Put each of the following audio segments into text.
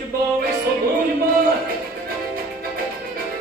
futebol e sou bom de bola.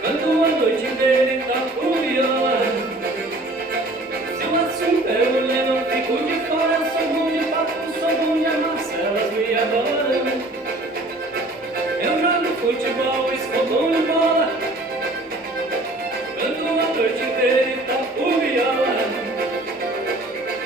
Canto a noite inteira e toco viola. Se o assunto é mulher, não fico de fora. Sou bom de papo, sou bom de amassa, elas me adoram. Eu jogo futebol e sou bom de bola. Canto a noite inteira e toco viola.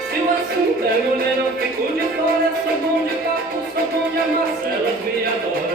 Se o assunto é mulher, não fico de fora. Sou bom de papo, sou bom de amassa, elas me adoram.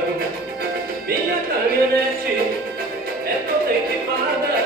Minha caminhonete é toda equipada,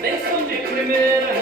tem som de primeira,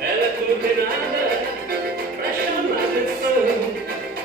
ela é turbinada, pra chamar atenção,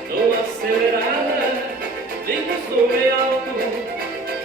dou acelerada, ligo o som bem alto,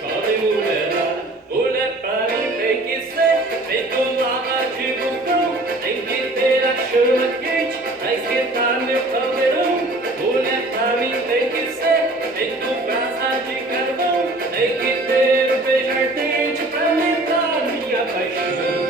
chove mulherada. Mulher pra mim tem que ser feito lava de vulcão, tem que ter a chama quente pra esquentar meu caldeirão. Mulher pra mim tem que ser feito brasa de carvão, tem que ter um beijo ardente pra aumentar minha paixão.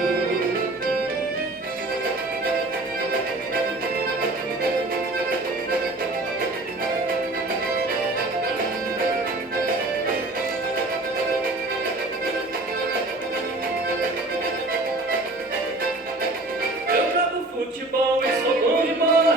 Eu jogo futebol e sou bom de bola.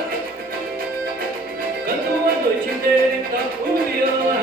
Canto a noite inteira e toco viola.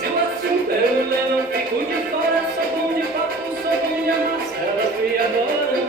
Se o assunto é mulher, não fico de fora. Sou bom de papo, sou bom de amassa, elas me adoram.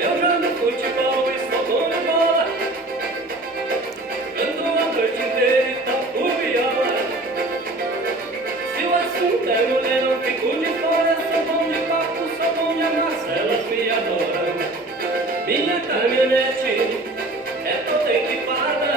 Eu jogo futebol e sou bom de bola. Canto a noite inteira e toco viola. Se o assunto é mulher, não fico de fora. Sou bom de papo, sou bom de amassa, elas me adoram. Minha caminhonete é toda equipada,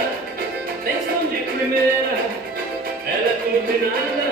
tem som de primeira, ela é turbinada,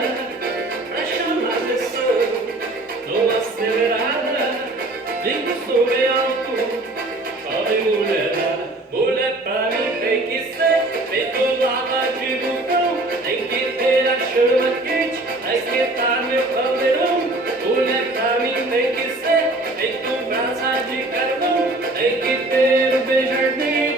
pra chamar atenção, dou acelerada, ligo o som bem alto, chove mulherada. Mulher pra mim tem que ser feito lava de vulcão, tem que ter a chama